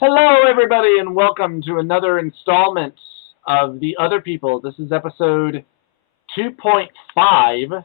Hello, everybody, and welcome to another installment of The Other People. This is episode 2.5,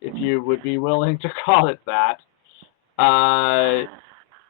if you would be willing to call it that.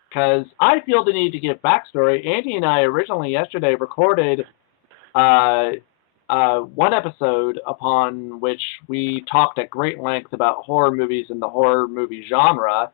Because I feel the need to give backstory. Andy and I originally yesterday recorded one episode upon which we talked at great length about horror movies and the horror movie genre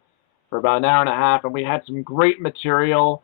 for about an hour and a half, and we had some great material,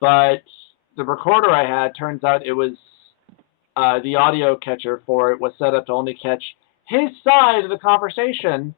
but the recorder I had, turns out it was, the audio catcher for it was set up to only catch his side of the conversation,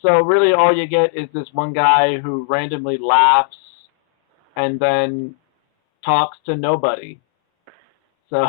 so really all you get is this one guy who randomly laughs and then talks to nobody. So,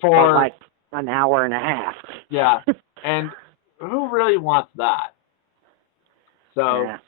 for like an hour and a half. Yeah, and who really wants that? So, Yeah.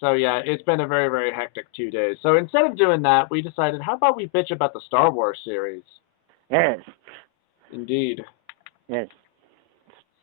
So yeah, it's been a very, very hectic 2 days. So instead of doing that, we decided, how about we bitch about the Star Wars series? Yes. Indeed. Yes.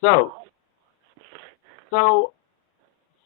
So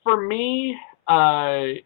for me, okay,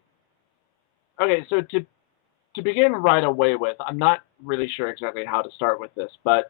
so to begin right away with, I'm not really sure exactly how to start with this, but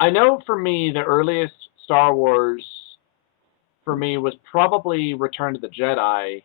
I know for me, the earliest Star Wars for me was probably Return of the Jedi,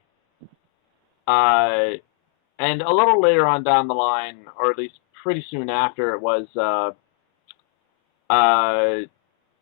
and a little later on down the line, or at least pretty soon after, it was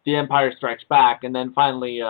The Empire Strikes Back, and then finally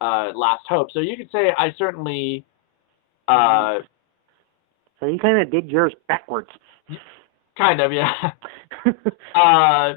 Last Hope. So you could say I certainly... So you kind of did yours backwards. Kind of, yeah. How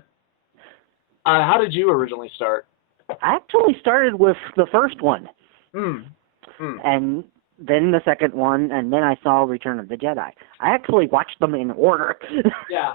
did you originally start? I actually started with the first one. And then the second one, and then I saw Return of the Jedi. I actually watched them in order. Yeah.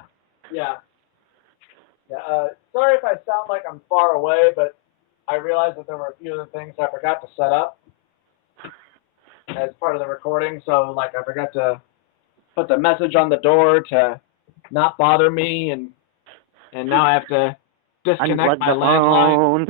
Sorry if I sound like I'm far away, but I realized that there were a few other things I forgot to set up as part of the recording. So, like, I forgot to put the message on the door to not bother me, and now I have to disconnect my landline.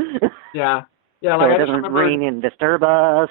Yeah, like so I it just doesn't remember, ring and disturb us.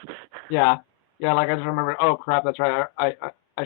Yeah, like I just remember. Oh crap, that's right. I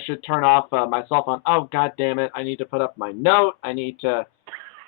should turn off my cell phone. Oh god damn it! I need to put up my note. I need to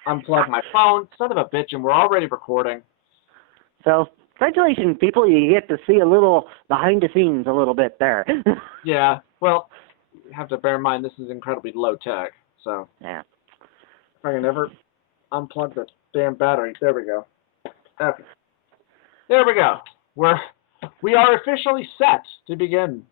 unplug my phone. Son of a bitch! And we're already recording. So congratulations, people! You get to see a little behind the scenes a little bit there. Yeah. Well, you have to bear in mind this is incredibly low tech. So yeah. If I can ever unplug the damn battery. There we go. Okay. There we go. We are officially set to begin.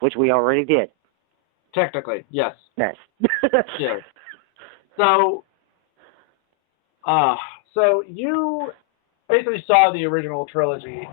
Which we already did. Technically, yes. Yes. Yes. So you basically saw the original trilogy.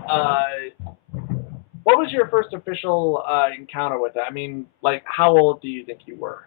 What was your first official encounter with it? I mean, like, how old do you think you were?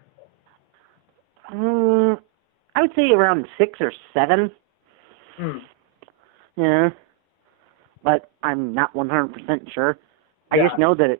I would say around 6 or 7. Yeah. But I'm not 100% sure. I just know that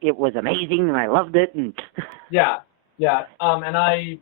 it was amazing and I loved it. And Yeah. And I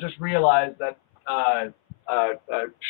just realized that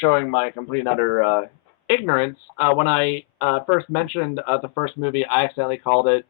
showing my complete and utter ignorance, when I first mentioned the first movie, I accidentally called it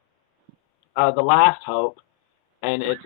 The Last Hope, and it's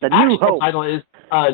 the New Hope. Title is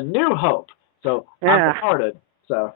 New Hope. So I'm retarded. So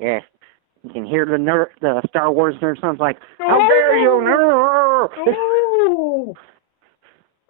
yeah. You can hear the Star Wars nerd sounds like, how dare you, nerd!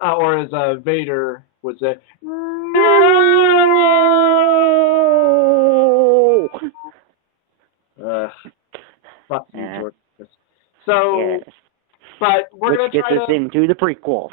Or as Vader would say, no! Fuck you, George. So, yes. But we're Which gonna gets try us into the prequel.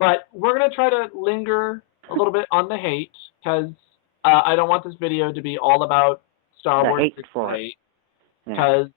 But we're gonna try to linger a little bit on the hate, because I don't want this video to be all about Star Wars hate. Because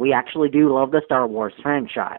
we actually do love the Star Wars franchise.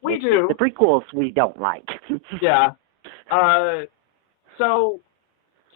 We do. The prequels we don't like. Yeah. So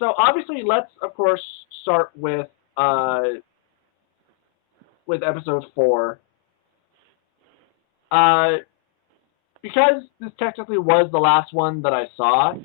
obviously, let's of course start with episode 4. Because this technically was the last one that I saw.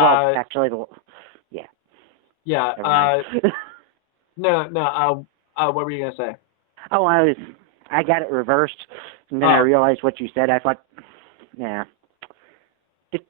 Well, actually, yeah. Yeah. No. What were you gonna say? Oh, I got it reversed, and then I realized what you said. I thought, yeah, just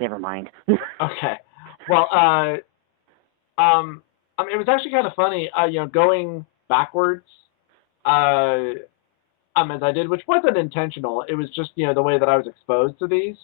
never mind. Okay. Well, it was actually kind of funny, going backwards, as I did, which wasn't intentional. It was just, the way that I was exposed to these.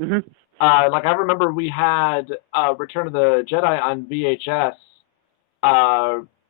Mm-hmm. Like I remember we had Return of the Jedi on VHS,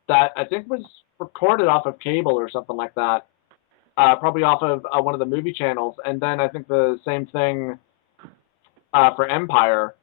that I think was recorded off of cable or something like that. Probably off of one of the movie channels, and then I think the same thing for Empire.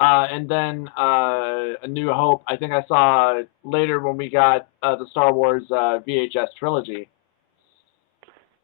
And then A New Hope, I think I saw later when we got the Star Wars VHS trilogy.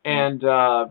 And yeah,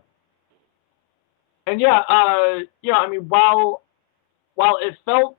I mean, while it felt,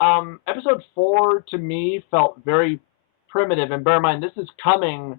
Episode 4 to me felt very primitive, and bear in mind, this is coming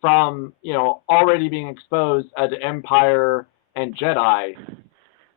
from, already being exposed to Empire and Jedi.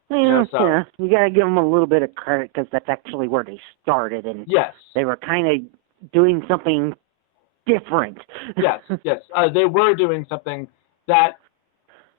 Yeah, you gotta give them a little bit of credit because that's actually where they started, and yes, they were kind of doing something different. yes, they were doing something that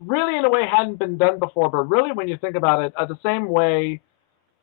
really, in a way, hadn't been done before. But really, when you think about it, the same way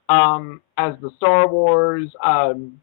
as the Star Wars, and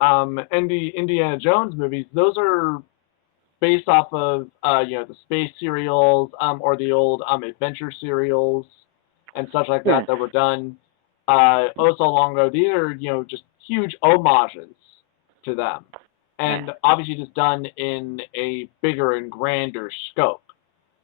the Indiana Jones movies, those are based off of the space serials, or the old adventure serials and such like that were done so long ago. These are, just huge homages to them. And obviously just done in a bigger and grander scope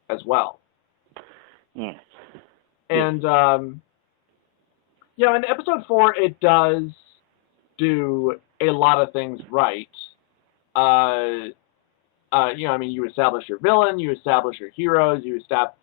as well. Yes. And, in Episode 4, it does do a lot of things right. I mean, you establish your villain, you establish your heroes, you establish...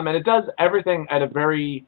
I mean, it does everything at a very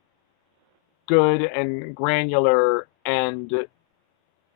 good and granular and,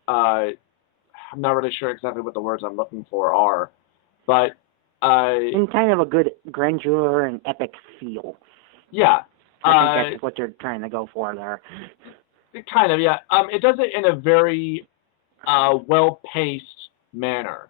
I'm not really sure exactly what the words I'm looking for are, but... in kind of a good granular and epic feel. Yeah. I think that's what you're trying to go for there. Kind of, yeah. It does it in a very well-paced manner.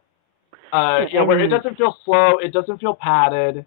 Where it doesn't feel slow, it doesn't feel padded.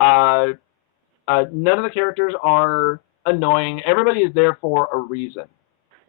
None of the characters are annoying. Everybody is there for a reason.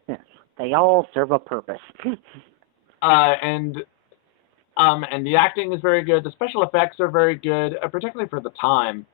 Yes, they all serve a purpose. And the acting is very good. The special effects are very good, particularly for the time.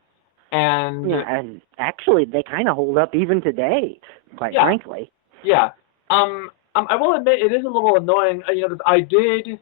And actually, they kind of hold up even today, quite frankly. Yeah. I will admit it is a little annoying. Because I did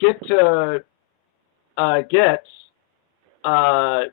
get to get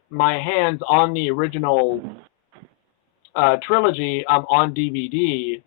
my hands on the original trilogy on DVD.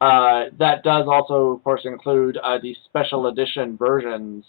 That does also, of course, include the special edition versions.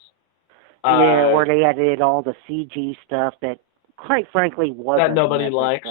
Where they added all the CG stuff that, quite frankly, wasn't that nobody likes.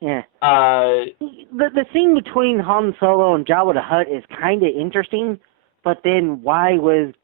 Yeah. The scene between Han Solo and Jabba the Hutt is kind of interesting, but then why was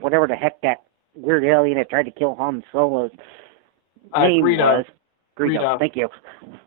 whatever the heck that weird alien that tried to kill Han Solo's name was? Greedo. Thank you.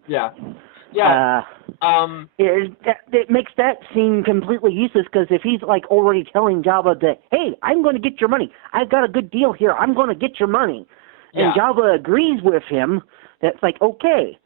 Yeah. Yeah. It makes that scene completely useless, because if he's like already telling Jabba that, hey, I'm going to get your money. I've got a good deal here. I'm going to get your money. And Jabba agrees with him. That's like, okay.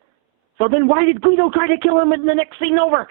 So then why did Greedo try to kill him in the next scene over?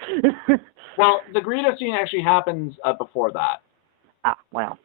Well, the Greedo scene actually happens before that. Well.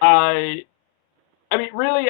I mean, really,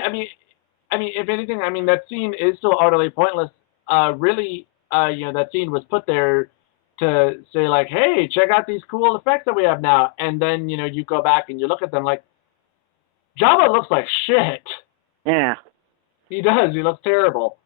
if anything, that scene is still utterly pointless. Really, that scene was put there to say, like, hey, check out these cool effects that we have now. And then, you go back and you look at them like, Jabba looks like shit. Yeah. He does. He looks terrible.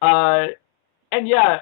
And yeah,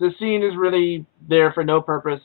the scene is really there for no purpose.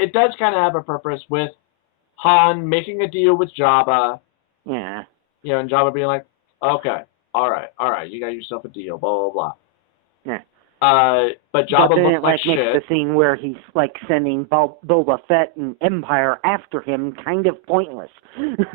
It does kind of have a purpose with Han making a deal with Jabba. Yeah. And Jabba being like, okay, all right, you got yourself a deal, blah, blah, blah. Yeah. But Jabba looks like shit. Makes the scene where he's like sending Boba Fett and Empire after him kind of pointless.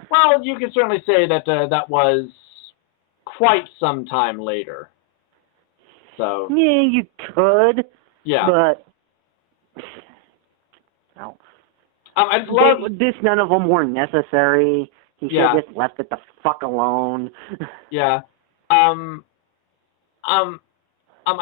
Well, you can certainly say that that was quite some time later. So yeah, you could. yeah. But no. I just love None of them were necessary. He should have just left it the fuck alone. Yeah. I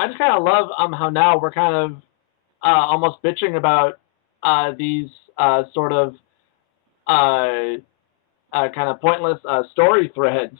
just kind of love how now we're kind of almost bitching about these sort of kind of pointless story threads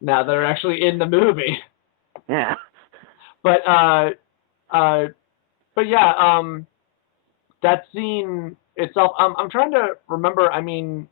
now that are actually in the movie. Yeah. But yeah, that scene itself. I'm trying to remember. I mean,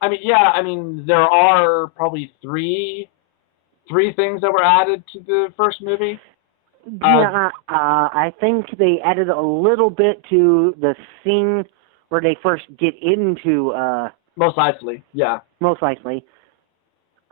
there are probably three things that were added to the first movie. I think they added a little bit to the scene where they first get into. Most likely, yeah. Most likely.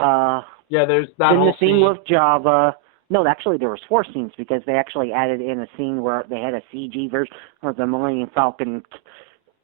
Yeah, there's that in whole the scene with Java. No, actually there was 4 scenes because they actually added in a scene where they had a CG version of the Millennium Falcon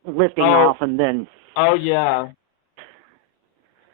lifting off and then. Oh yeah.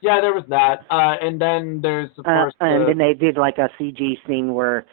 Yeah, there was that, and then there's of course. And then they did like a CG scene where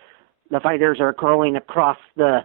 the fighters are crawling across the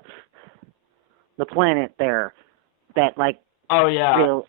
planet there. That like. Oh yeah.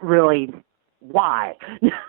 Really. Why?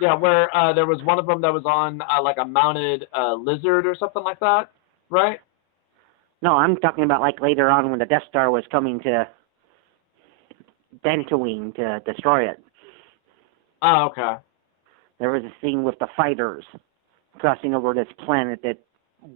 Yeah, where there was one of them that was on like a mounted lizard or something like that, right? No, I'm talking about like later on when the Death Star was coming to Dantooine to destroy it. Oh, okay. There was a scene with the fighters crossing over this planet that,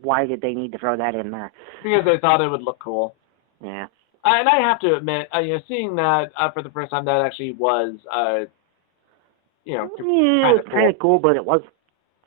why did they need to throw that in there? Because they thought it would look cool. Yeah. And I have to admit, seeing that for the first time, that actually was, it was kind of cool, but it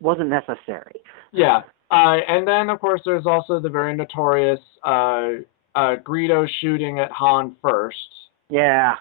wasn't necessary. Yeah. And then, of course, there's also the very notorious Greedo shooting at Han first. Yeah.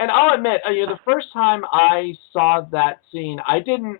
And I'll admit, the first time I saw that scene, I didn't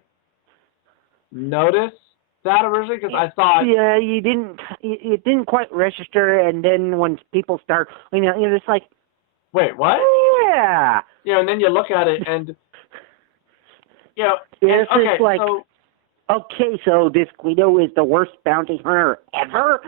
notice that originally because I thought. Yeah, you didn't. It didn't quite register, and then when people start, you're just like. Wait, what? Yeah. And then you look at it, and it's okay, like. So this Guido is the worst bounty hunter ever?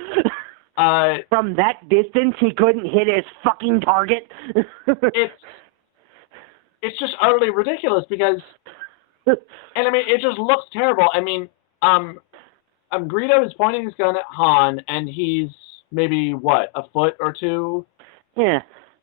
From that distance, he couldn't hit his fucking target? It's just utterly ridiculous because, and it just looks terrible. Greedo is pointing his gun at Han, and he's maybe, a foot or two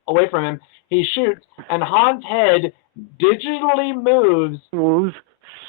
away from him. He shoots, and Han's head digitally moves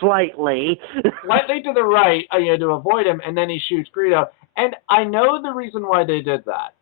slightly to the right, to avoid him, and then he shoots Greedo. And I know the reason why they did that.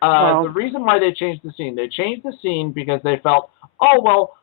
The reason why they changed the scene. They changed the scene because they felt,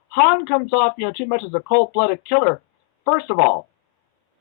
Han comes off, too much as a cold-blooded killer. First of all,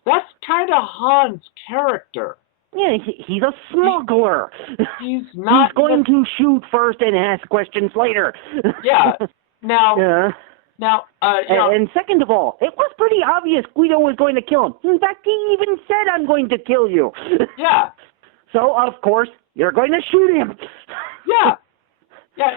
that's kind of Han's character. Yeah, he's a smuggler. He's not. He's going to shoot first and ask questions later. Yeah. Now. Yeah. Now. And second of all, it was pretty obvious Guido was going to kill him. In fact, he even said, "I'm going to kill you." Yeah. So of course you're going to shoot him. Yeah. Yeah.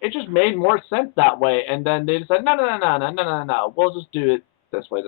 It just made more sense that way, and then they decided, no. We'll just do it this way.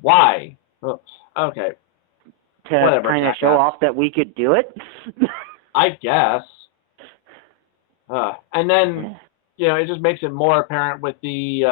Why? Oh, okay. To kind of show off that we could do it? I guess. And then, it just makes it more apparent with the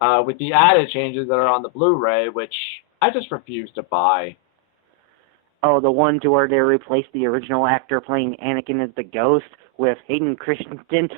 added changes that are on the Blu-ray, which I just refuse to buy. Oh, the one to where they replaced the original actor playing Anakin as the Ghost with Hayden Christensen.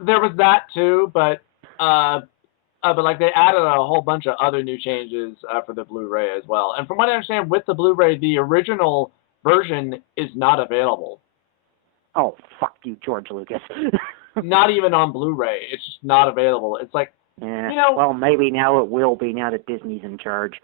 There was that too, but they added a whole bunch of other new changes for the Blu-ray as well. And from what I understand, with the Blu-ray, the original version is not available. Oh, fuck you, George Lucas. Not even on Blu-ray. It's just not available. It's like, well, maybe now it will be now that Disney's in charge.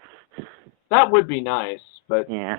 That would be nice, but... Yeah,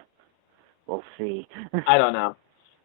we'll see. I don't know.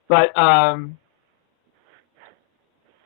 But,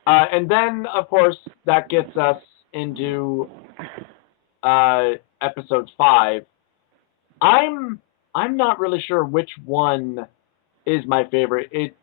and then, of course, that gets us into episode 5. I'm not really sure which one is my favorite. It's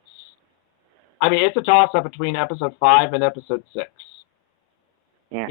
a toss-up between episode 5 and episode 6. Yeah.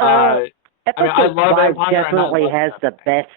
I love episode 5 Empire. definitely has the best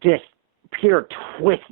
just pure twist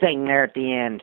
thing there at the end.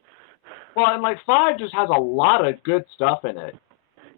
Well, and like 5 just has a lot of good stuff in it.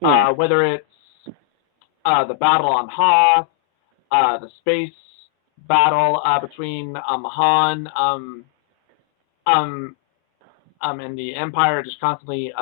Yeah. Whether it's the battle on Hoth, the space battle between Han and the Empire just constantly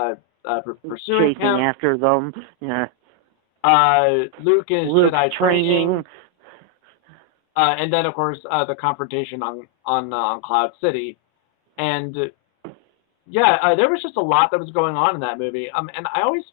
pursuing Chasing him. after them. Yeah. Luke is Luke Jedi training. and then of course the confrontation on Cloud City, and there was just a lot that was going on in that movie. And I always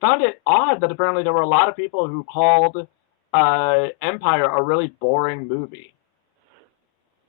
found it odd that apparently there were a lot of people who called Empire a really boring movie.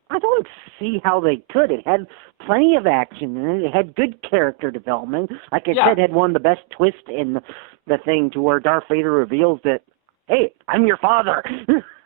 I don't see how they could. It had plenty of action in it. It had good character development. Like I said, it had one of the best twists in the thing, to where Darth Vader reveals that, hey, I'm your father.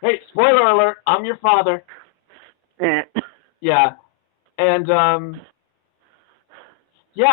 Hey, spoiler alert, I'm your father. Yeah. And, you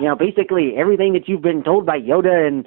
know, basically everything that you've been told by Yoda and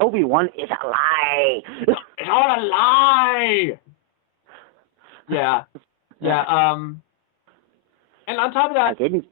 Obi-Wan is a lie. It's all a lie! Yeah. Yeah, and on top of that... I didn't...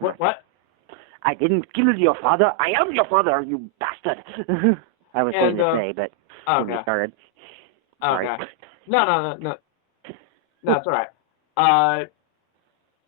What? I didn't kill your father. I am your father, you bastard. I was going to say, but when we started. Sorry. Okay. No. No, it's all right.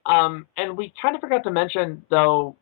And we kind of forgot to mention, though,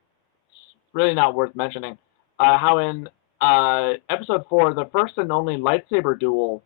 it's really not worth mentioning, how in episode 4, the first and only lightsaber duel.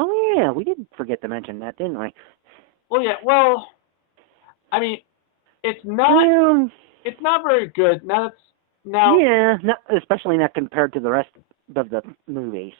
Oh yeah, we did forget to mention that, didn't we? Well, yeah. Well, I mean, it's not very good. Now. Yeah, especially not compared to the rest of the movies.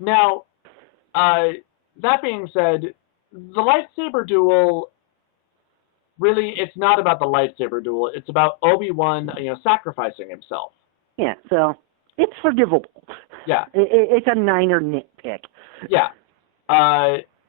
Now, that being said, the lightsaber duel, really, it's not about the lightsaber duel. It's about Obi-Wan, sacrificing himself. Yeah, so it's forgivable. Yeah. It's a minor nitpick. Yeah.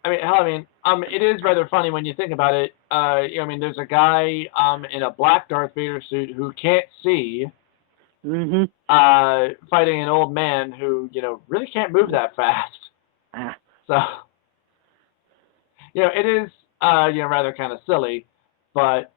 It is rather funny when you think about it. There's a guy in a black Darth Vader suit who can't see, fighting an old man who, really can't move that fast. So, it is, rather kind of silly, but,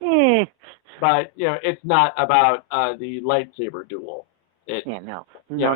it's not about the lightsaber duel. No,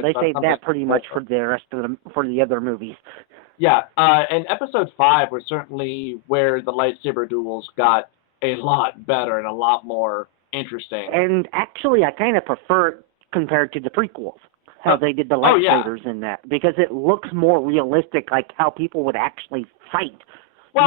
they saved that pretty much for the rest of for the other movies. Yeah, and episode 5 was certainly where the lightsaber duels got a lot better and a lot more interesting. And actually, I kind of prefer it compared to the prequels, how they did the lightsabers in that, because it looks more realistic, like how people would actually fight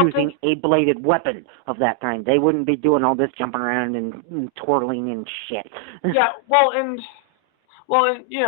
using a bladed weapon of that kind. They wouldn't be doing all this jumping around and twirling and shit. Yeah,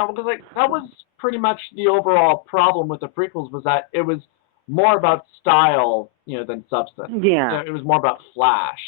because that was pretty much the overall problem with the prequels, was that it was more about style, than substance. Yeah. It was more about flash.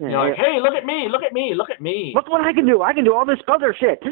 Like, hey, look at me, look at me, look at me. Look what I can do. I can do all this other shit,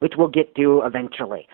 which we'll get to eventually.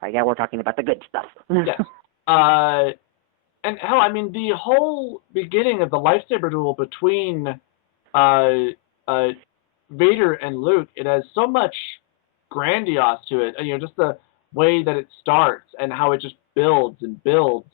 Right now we're talking about the good stuff. Yes. And hell, the whole beginning of the lightsaber duel between Vader and Luke, it has so much grandiose to it. Just the way that it starts and how it just builds and builds.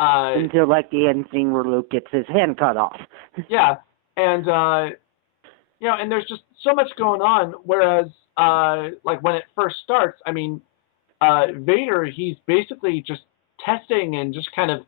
Until like the end scene where Luke gets his hand cut off. Yeah, and and there's just so much going on. Whereas, like when it first starts, Vader, he's basically just testing and just kind of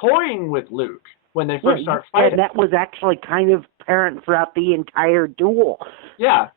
toying with Luke when they first start fighting. And that was actually kind of apparent throughout the entire duel. Yeah.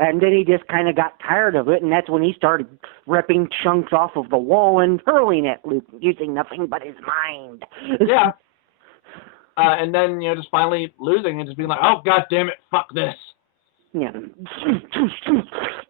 And then he just kind of got tired of it, and that's when he started ripping chunks off of the wall and hurling at Luke, using nothing but his mind. Yeah. And then, just finally losing and just being like, oh, God damn it, fuck this. Yeah.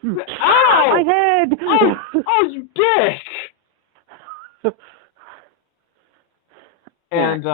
Ow! My head! Oh, you dick! And,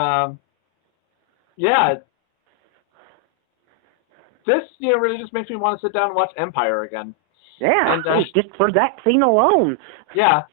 this, really just makes me want to sit down and watch Empire again. Yeah, and, just for that scene alone. Yeah.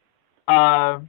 And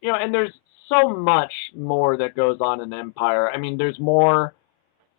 there's so much more that goes on in Empire. There's more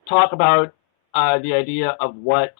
talk about the idea of what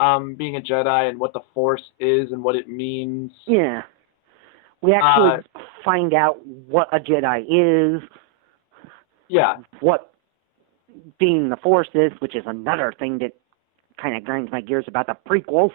being a Jedi and what the Force is and what it means. Yeah. We actually find out what a Jedi is. Yeah. What being the Force is, which is another thing that kind of grinds my gears about the prequels.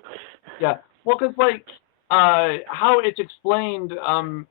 Yeah. Well, because, like, how it's explained in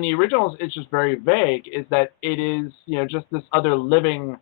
the originals, it's just very vague, is that it is, just this other living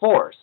force.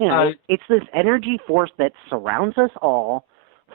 Yeah, it's this energy force that surrounds us all,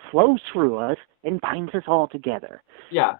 flows through us, and binds us all together. Yeah.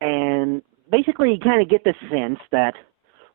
And basically, you kind of get the sense that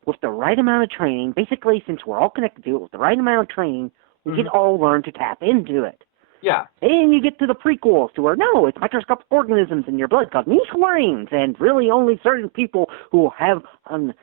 with the right amount of training, basically, since we're all connected to it, with the right amount of training, we can all learn to tap into it. Yeah. And you get to the prequels to where, no, it's microscopic organisms in your blood called midichlorians, and really only certain people who have an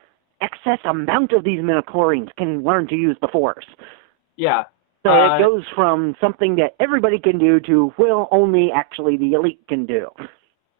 excess amount of these midichlorians can learn to use the Force. Yeah. So it goes from something that everybody can do to, well, only actually the elite can do.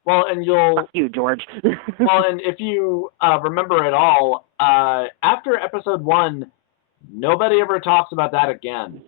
Well, and you'll... Fuck you, George. Well, and if you remember at all, after Episode 1, nobody ever talks about that again.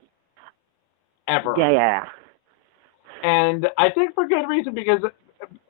Ever. Yeah. And I think for good reason, because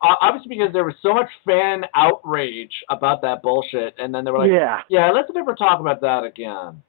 obviously because there was so much fan outrage about that bullshit, and then they were like, yeah, let's never talk about that again.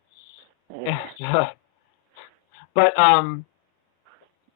And, but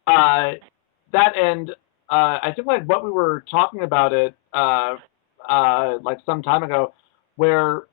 that end, I think like what we were talking about it like some time ago, where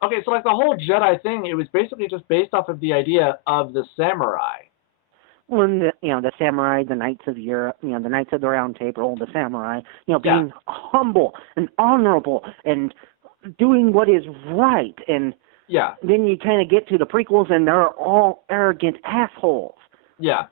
so like the whole Jedi thing, it was basically just based off of the idea of the samurai. When the samurai, the knights of Europe, the knights of the Round Table, the samurai, being humble and honorable and doing what is right, and then you kind of get to the prequels and they're all arrogant assholes. Yeah.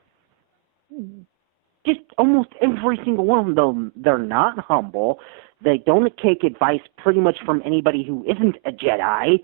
Just almost every single one of them, they're not humble. They don't take advice pretty much from anybody who isn't a Jedi.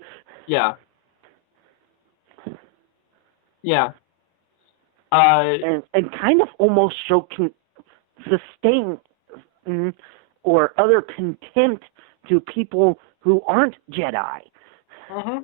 Yeah. Yeah. And kind of almost show sustain or other contempt to people who aren't Jedi. Mm-hmm.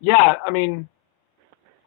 Yeah, I mean,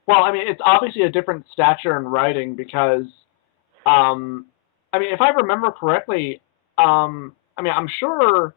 it's obviously a different stature in writing because, if I remember correctly, I'm sure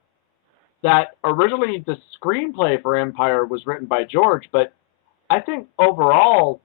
that originally the screenplay for Empire was written by George, but I think overall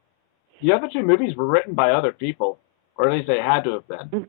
the other two movies were written by other people, or at least they had to have been.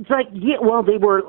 It's like, they were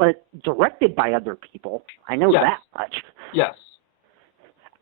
directed by other people. I know that much. Yes.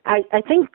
I think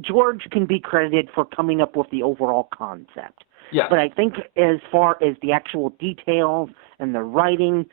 George can be credited for coming up with the overall concept. Yes. But I think as far as the actual details and the writing,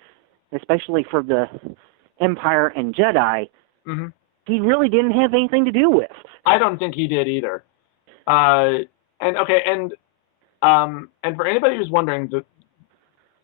especially for the Empire and Jedi, he really didn't have anything to do with. I don't think he did either. And for anybody who's wondering,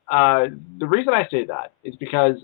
the reason I say that is because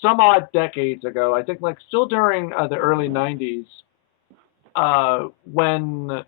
some odd decades ago, I think like still during the early 90s, when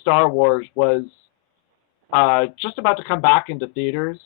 Star Wars was just about to come back into theaters.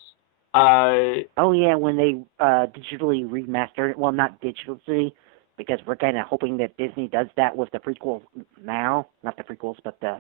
When they digitally remastered it. Well, not digitally, because we're kind of hoping that Disney does that with the prequels now. Not the prequels, but the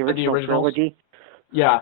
original trilogy. Yeah.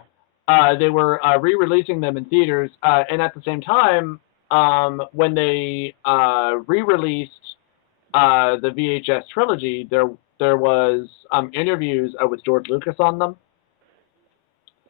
They were re-releasing them in theaters, and at the same time, when they re-released the VHS trilogy, there was interviews with George Lucas on them.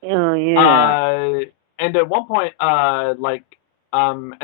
Oh, yeah. And at one point, at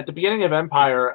the beginning of Empire,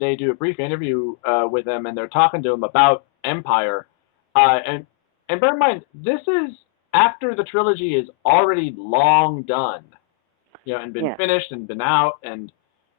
they do a brief interview with him, and they're talking to him about Empire. And bear in mind, this is after the trilogy is already long done, and been finished and been out and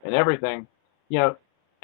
everything, and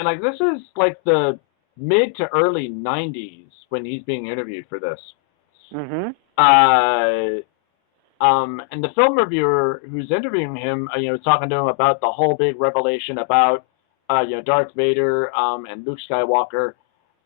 like this is like the mid to early 90s when he's being interviewed for this. Mm-hmm. And the film reviewer who's interviewing him, is talking to him about the whole big revelation about, Darth Vader and Luke Skywalker,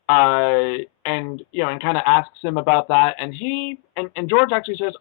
and kind of asks him about that, and George actually says,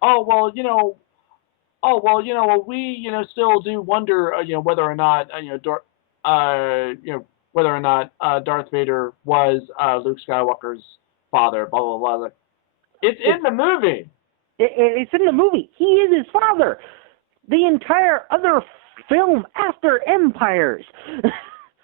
we still do wonder, whether or not Darth Vader was Luke Skywalker's father, blah blah blah. It's in the movie. It's in the movie. He is his father. The entire other film after Empires.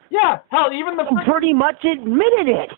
Yeah, hell, even the pretty much admitted it.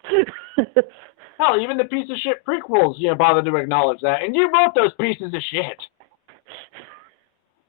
Hell, even the piece of shit prequels, bothered to acknowledge that, and you wrote those pieces of shit.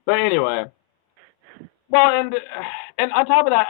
But anyway, well, and on top of that,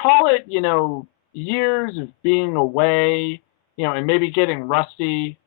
call it, years of being away, and maybe getting rusty.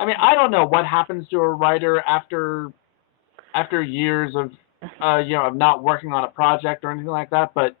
I don't know what happens to a writer after years of, of not working on a project or anything like that. But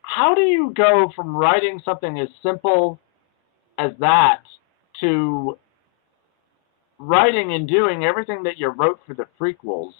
how do you go from writing something as simple as that to writing and doing everything that you wrote for the prequels?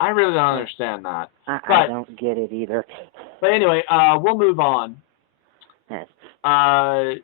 I really don't understand that. I don't get it either. But anyway, we'll move on. Yes. I'm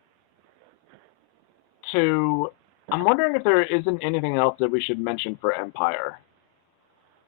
wondering if there isn't anything else that we should mention for Empire.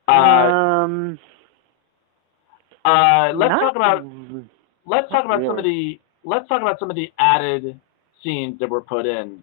Let's talk about some of the added scenes that were put in.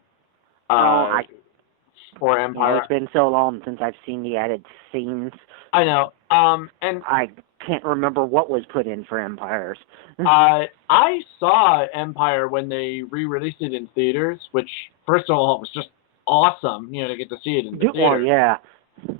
For Empire. It's been so long since I've seen the added scenes. I know. And I can't remember what was put in for Empires. I saw Empire when they re-released it in theaters, which, first of all, was just awesome, to get to see it in the theater. Oh, yeah.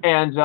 And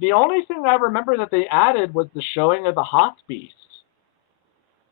the only thing I remember that they added was the showing of the Hoth Beast.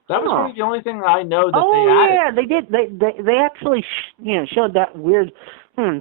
That was really the only thing I know that they added. Oh, yeah, they did. They actually, showed that weird,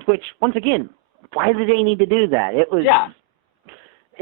which, once again, why did they need to do that? It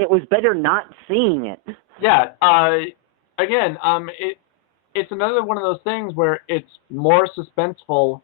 was better not seeing it. Yeah. Again, it's another one of those things where it's more suspenseful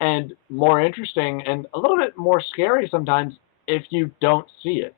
and more interesting and a little bit more scary sometimes if you don't see it.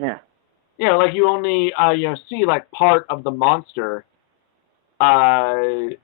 Yeah. Like you only see like part of the monster. It's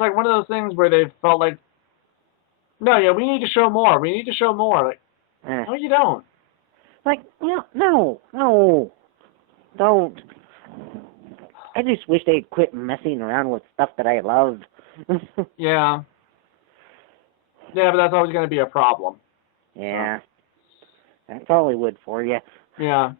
like one of those things where they felt like, no, we need to show more. We need to show more. Like, no, you don't. Like, no, don't. I just wish they'd quit messing around with stuff that I love. Yeah, but that's always going to be a problem. Yeah, that's Hollywood for you. Yeah,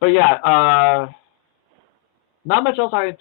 but yeah, not much else I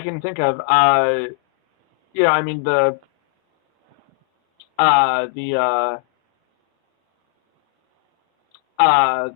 can think of.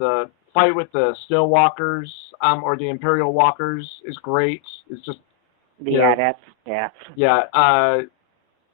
The fight with the Snow Walkers, or the Imperial Walkers is great. It's just Adepts, yeah. Yeah,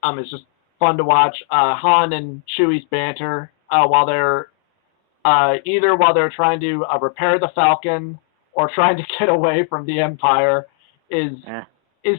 it's just fun to watch. Han and Chewie's banter while they're trying to repair the Falcon or trying to get away from the Empire is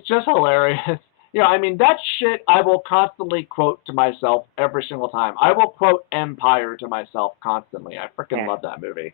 just hilarious. That shit I will constantly quote to myself every single time. I will quote Empire to myself constantly. I freaking love that movie.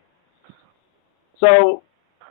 So,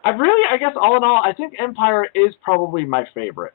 I guess all in all, I think Empire is probably my favorite.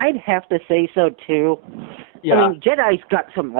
I'd have to say so, too. Yeah. Jedi's got some,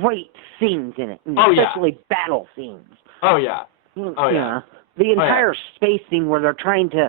great scenes in it. Especially battle scenes. Oh, yeah. Oh, yeah. The entire space scene where they're trying to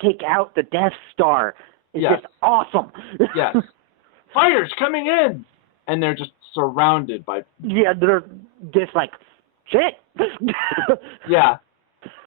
take out the Death Star is just awesome. Yes. Fighters coming in! And they're just surrounded by... Yeah, they're just like, shit! Yeah.